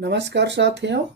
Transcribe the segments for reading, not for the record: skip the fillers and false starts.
नमस्कार साथियों,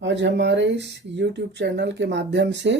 आज हमारे इस YouTube चैनल के माध्यम से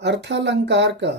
अर्थालंकार का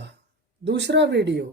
दूसरा वीडियो।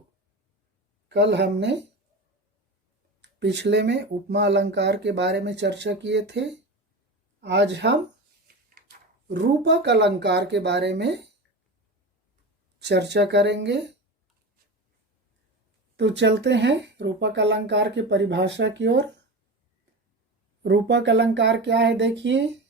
कल हमने पिछले में उपमा अलंकार के बारे में चर्चा किए थे। आज हम रूपक अलंकार के बारे में चर्चा करेंगे। तो चलते हैं रूपक अलंकार की परिभाषा की ओर। रूपक अलंकार क्या है, देखिए,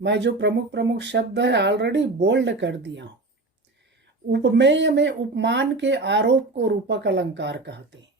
मैं जो प्रमुख शब्द है ऑलरेडी बोल्ड कर दिया हूं। उपमेय में उपमान के आरोप को रूपक अलंकार कहते हैं।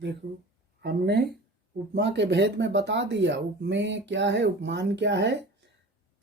देखो, हमने उपमा के भेद में बता दिया, उपमेय क्या है, उपमान क्या है,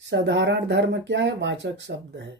साधारण धर्म क्या है, वाचक शब्द है।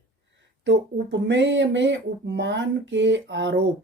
तो उपमेय में उपमान के आरोप,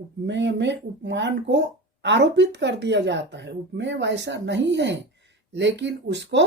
उपमेय में उपमान को आरोपित कर दिया जाता है। उपमेय वैसा नहीं है, लेकिन उसको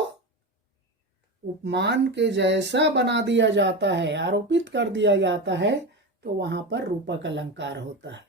उपमान के जैसा बना दिया जाता है, आरोपित कर दिया जाता है, तो वहां पर रूपक अलंकार होता है।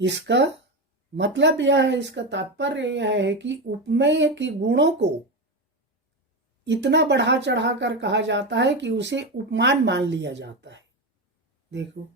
इसका मतलब यह है, इसका तात्पर्य यह है कि उपमेय के गुणों को इतना बढ़ा चढ़ा कर कहा जाता है कि उसे उपमान मान लिया जाता है। देखो,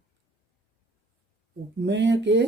उपमेय के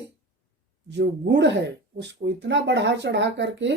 जो गुण है उसको इतना बढ़ा चढ़ा करके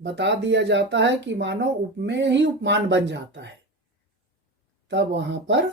बता दिया जाता है कि मानो उपमेय ही उपमान बन जाता है, तब वहां पर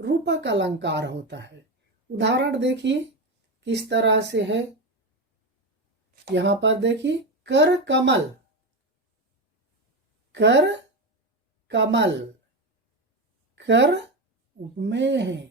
रूपक अलंकार होता है। उदाहरण देखिए किस तरह से है। यहां पर देखिए, कर कमल, कर कमल, कर उपमेय है,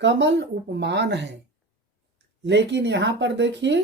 कमल उपमान है। लेकिन यहां पर देखिए,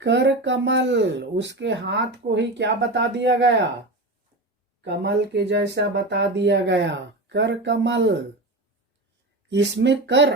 कर कमल, उसके हाथ को ही क्या बता दिया गया, कमल के जैसा बता दिया गया, कर कमल। इसमें कर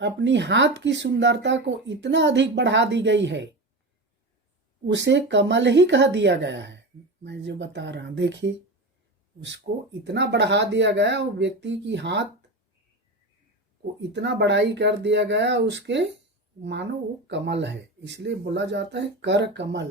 अपनी हाथ की सुंदरता को इतना अधिक बढ़ा दी गई है, उसे कमल ही कह दिया गया है। मैं जो बता रहा हूं, देखिए, उसको इतना बढ़ा दिया गया, वो व्यक्ति की हाथ को इतना बड़ाई कर दिया गया, उसके मानो वो कमल है, इसलिए बोला जाता है कर कमल,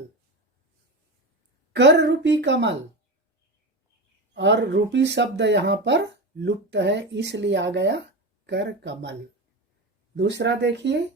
कर रूपी कमल। और रूपी शब्द यहां पर लुप्त है, इसलिए आ गया कर कमल। दूसरा देखिए,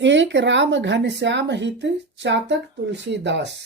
एक राम घनश्याम हित चातक तुलसीदास।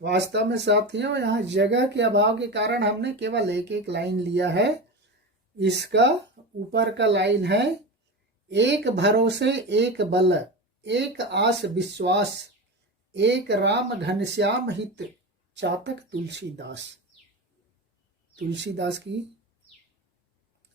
वास्तव में साथियों, यहाँ जगह के अभाव के कारण हमने केवल एक एक लाइन लिया है। इसका ऊपर का लाइन है, एक भरोसे एक बल, एक आस विश्वास, एक राम घनश्याम हित चातक तुलसीदास। तुलसीदास की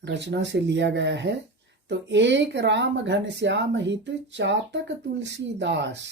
रचना से लिया गया है। तो एक राम घनश्याम हित चातक तुलसीदास,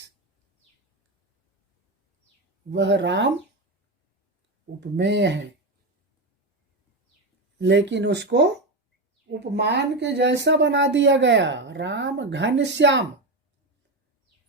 वह राम उपमेय है, लेकिन उसको उपमान के जैसा बना दिया गया। राम घनश्याम,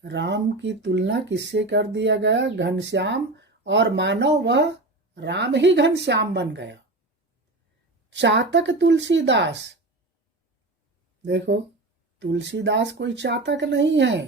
राम की तुलना किससे कर दिया गया, घनश्याम, और मानो वह राम ही घनश्याम बन गया। चातक तुलसीदास, देखो, तुलसीदास कोई चातक नहीं है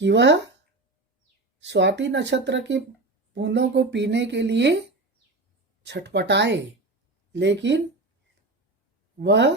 कि वह स्वाति नक्षत्र के बूंदों को पीने के लिए छटपटाए, लेकिन वह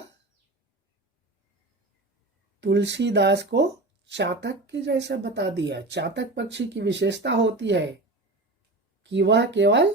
तुलसीदास को चातक के जैसा बता दिया। चातक पक्षी की विशेषता होती है कि वह केवल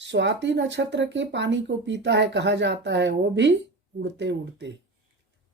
स्वाति नक्षत्र के पानी को पीता है, कहा जाता है, वो भी उड़ते उड़ते।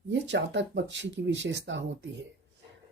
ये चातक पक्षी की विशेषता होती है।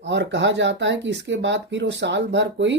और कहा जाता है कि इसके बाद फिर वो साल भर कोई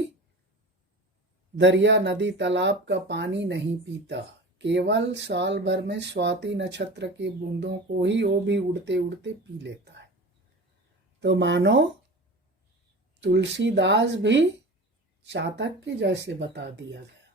दरिया नदी तालाब का पानी नहीं पीता, केवल साल भर में स्वाति नक्षत्र के बूंदों को ही वो भी उड़ते उड़ते पी लेता है। तो मानो तुलसीदास भी चातक के जैसे बता दिया गया।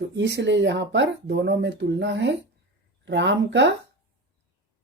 तो इसलिए यहाँ पर दोनों में तुलना है। राम का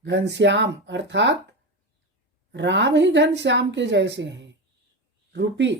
घनश्याम, अर्थात राम ही घनश्याम के जैसे हैं, रूपी,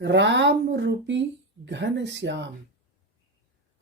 राम रूपी घनश्याम,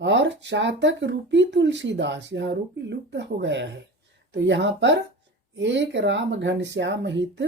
और चातक रूपी तुलसीदास। यहाँ रूपी लुप्त हो गया है। तो यहाँ पर एक राम घनश्याम हित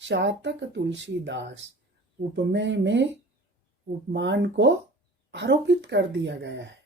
चातक तुलसीदास। उपमेय में उपमान को आरोपित कर दिया गया है।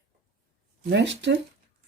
नेक्स्ट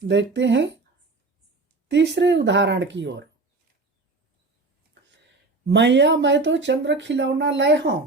देखते हैं तीसरे उदाहरण की ओर। मैया मैं तो चंद्र खिलौना लाए हूं।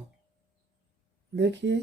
देखिए,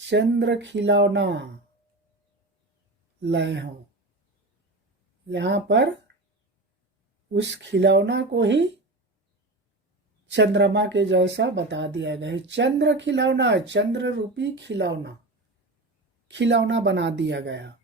चंद्र खिलौना लाए हूं। यहां पर उस खिलौना को ही चंद्रमा के जैसा बता दिया गया है। चंद्र खिलौना, चंद्र रूपी खिलौना, खिलौना बना दिया गया।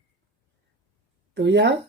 तो यह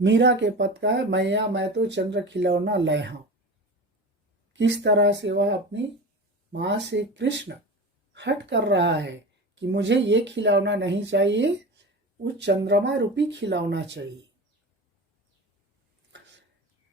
मीरा के पद का है, मैया मैं तो चंद्र खिलौना लाए हूं। किस तरह से वह अपनी मां से कृष्ण हट कर रहा है कि मुझे ये खिलौना नहीं चाहिए, वो चंद्रमा रूपी खिलौना चाहिए।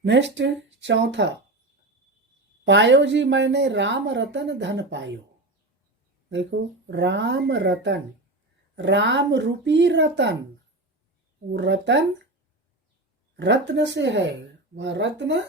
नेक्स्ट चौथा, पायो जी मैंने राम रतन धन पायो। देखो, राम रतन, राम रूपी रतन, वो रतन रत्न से है। वह रत्न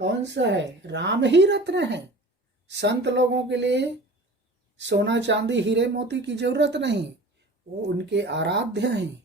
कौन सा है? राम ही रत्न है। संत लोगों के लिए सोना चांदी हीरे मोती की जरूरत नहीं, वो उनके आराध्य हैं,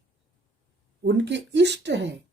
उनके इष्ट हैं।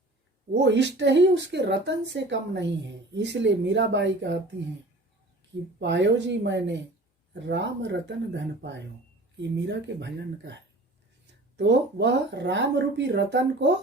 वो इष्ट ही उसके रतन से कम नहीं है। इसलिए मीराबाई कहती हैं कि पायो जी मैंने राम रतन धन पायो। ये मीरा के भजन का है। तो वह राम रूपी रतन को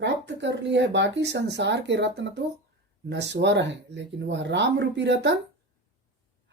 प्राप्त कर लिया है। बाकी संसार के रत्न तो नश्वर हैं, लेकिन वह राम रूपी रतन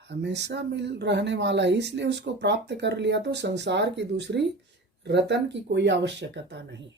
हमेशा मिल रहने वाला है। इसलिए उसको प्राप्त कर लिया तो संसार की दूसरी रतन की कोई आवश्यकता नहीं।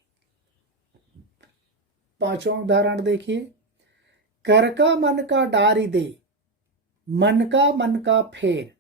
पांचवा उदाहरण देखिए, कर का मन का डारी दे, मन का फेर।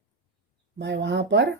मैं वहां पर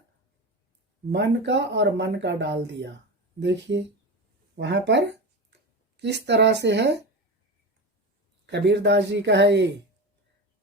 मन का और मन का डाल दिया। देखिए वहां पर किस तरह से है, कबीरदास जी का है ये,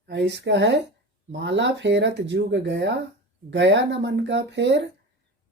इसका है, माला फेरत जुग गया, गया न मन का फेर,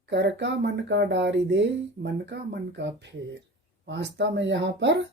कर का मन का डारी दे, मन का फेर। वास्तव में यहाँ पर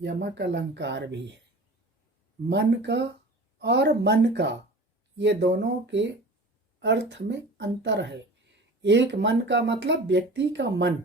यमक अलंकार भी है। मन का और मन का, ये दोनों के अर्थ में अंतर है। एक मन का मतलब व्यक्ति का मन,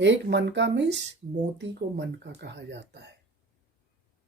एक मन का मीन्स मोती को मन का कहा जाता है।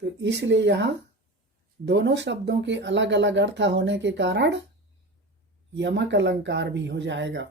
तो इसलिए यहाँ दोनों शब्दों के अलग अलग अर्थ होने के कारण यमक अलंकार भी हो जाएगा।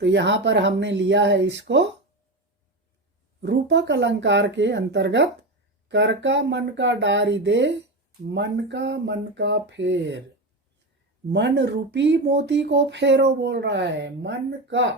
तो यहाँ पर हमने लिया है इसको रूपक अलंकार के अंतर्गत, कर का मन का डारी दे, मन का फेर। मन रूपी मोती को फेरो बोल रहा है। मन का,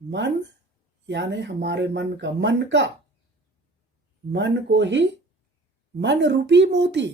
मन यानी हमारे मन का, मन को ही मन रूपी मोती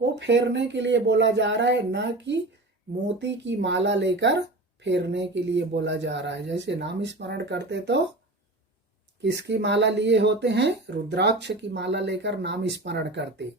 को फेरने के लिए बोला जा रहा है, न कि मोती की माला लेकर फेरने के लिए बोला जा रहा है। जैसे नाम स्मरण करते तो किसकी माला लिए होते हैं? रुद्राक्ष की माला लेकर नाम स्मरण करते।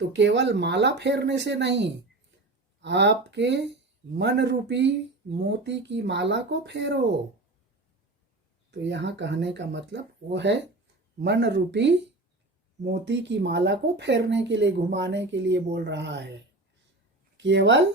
तो केवल माला फेरने से नहीं, आपके मन रूपी मोती की माला को फेरो। तो यहाँ कहने का मतलब वो है, मन रूपी मोती की माला को फेरने के लिए, घुमाने के लिए बोल रहा है, केवल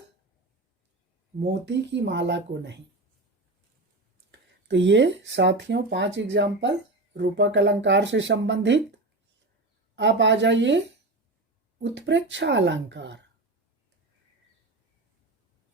मोती की माला को नहीं। तो ये साथियों 5 एग्जाम्पल रूपक अलंकार से संबंधित। अब आ जाइए उत्प्रेक्षा अलंकार।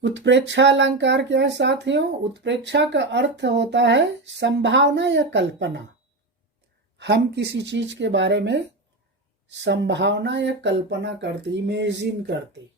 उत्प्रेक्षा अलंकार क्या है साथियों? उत्प्रेक्षा का अर्थ होता है संभावना या कल्पना। हम किसी चीज के बारे में संभावना या कल्पना करते, इमेजिन करते।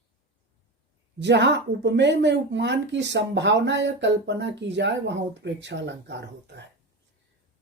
जहां उपमेय में उपमान की संभावना या कल्पना की जाए वहां उत्प्रेक्षा अलंकार होता है।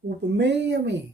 उपमेय में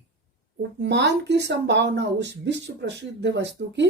उपमान की संभावना, उस विश्व प्रसिद्ध वस्तु की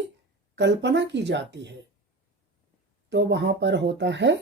कल्पना की जाती है, तो वहां पर होता है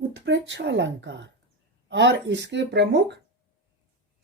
उत्प्रेक्षा अलंकार। और इसके प्रमुख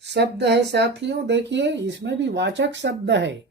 शब्द है साथियों, देखिए इसमें भी वाचक शब्द है।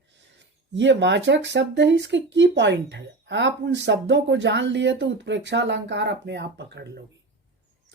ये वाचक शब्द है, इसके की पॉइंट है। आप उन शब्दों को जान लिए तो उत्प्रेक्षा अलंकार अपने आप पकड़ लोगे।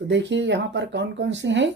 तो देखिए यहां पर कौन कौन से हैं?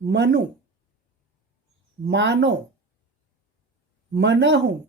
मनु, मानो, मनहु,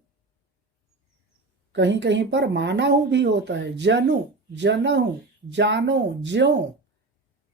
कहीं कहीं पर मानाहु भी होता है, जनु, जनहु, जानो, ज्यों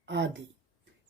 आदि।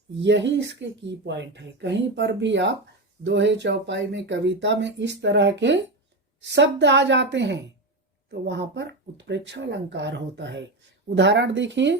यही इसके की पॉइंट है। कहीं पर भी आप दोहे चौपाई में, कविता में इस तरह के शब्द आ जाते हैं तो वहां पर उत्प्रेक्षा अलंकार होता है। उदाहरण देखिए,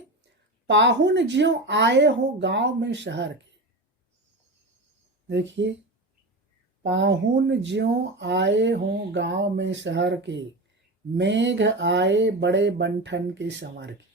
पाहुन ज्यों आए हो गांव में शहर के। देखिए, पाहुन ज्यों आए हो गांव में शहर के, मेघ आए बड़े बंठन के संवर के।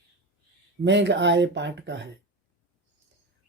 मेघ आए पाठ का है,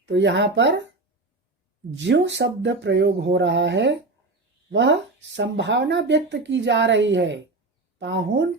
तो यहां पर ज्यों शब्द प्रयोग हो रहा है, वह संभावना व्यक्त की जा रही है। पाहुन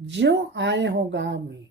ज्यों आए हो गांव में,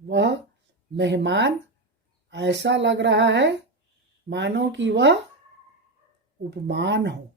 वह मेहमान ऐसा लग रहा है मानो कि वह उपमान हो,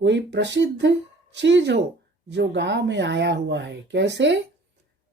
कोई प्रसिद्ध चीज हो जो गांव में आया हुआ है। कैसे?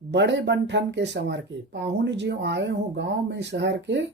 बड़े बंठन के संवर के। पाहुन ज्यों आए हो गांव में शहर के,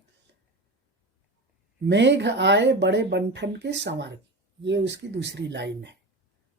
मेघ आए बड़े बंठन के संवर के। ये उसकी दूसरी लाइन है।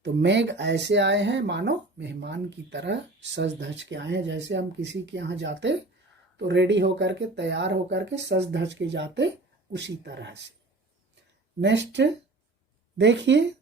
तो मेघ ऐसे आए हैं मानो मेहमान की तरह सज धज के आए हैं। जैसे हम किसी के यहाँ जाते तो रेडी होकर के, तैयार होकर के, सज धज के जाते, उसी तरह से। नेक्स्ट देखिए,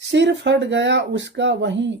सिर फट गया उसका वहीं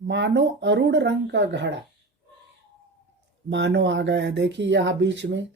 मानो अरुण रंग का घड़ा। मानो आ गया, देखिए यहां बीच में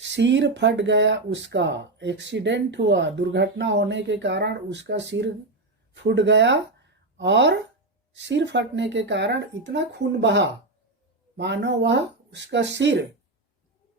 सिर फट गया उसका, एक्सीडेंट हुआ, दुर्घटना होने के कारण उसका सिर फूट गया और सिर फटने के कारण इतना खून बहा मानो वह उसका सिर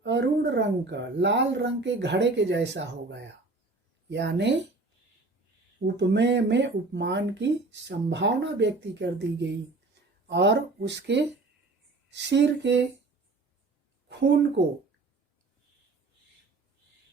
अरुण रंग का, लाल रंग के घड़े के जैसा हो गया। यानी उपमेय में उपमान की संभावना व्यक्त कर दी गई और उसके सिर के खून को,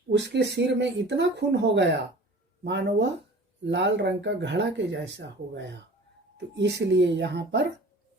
उसके सिर में इतना खून हो गया मानो वह लाल रंग का घड़ा के जैसा हो गया। तो इसलिए यहाँ पर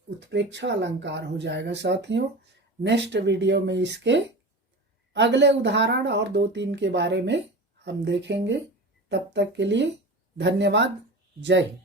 उत्प्रेक्षा अलंकार हो जाएगा। साथियों, नेक्स्ट वीडियो में इसके अगले उदाहरण और 2-3 के बारे में हम देखेंगे। तब तक के लिए धन्यवाद। जय हिंद।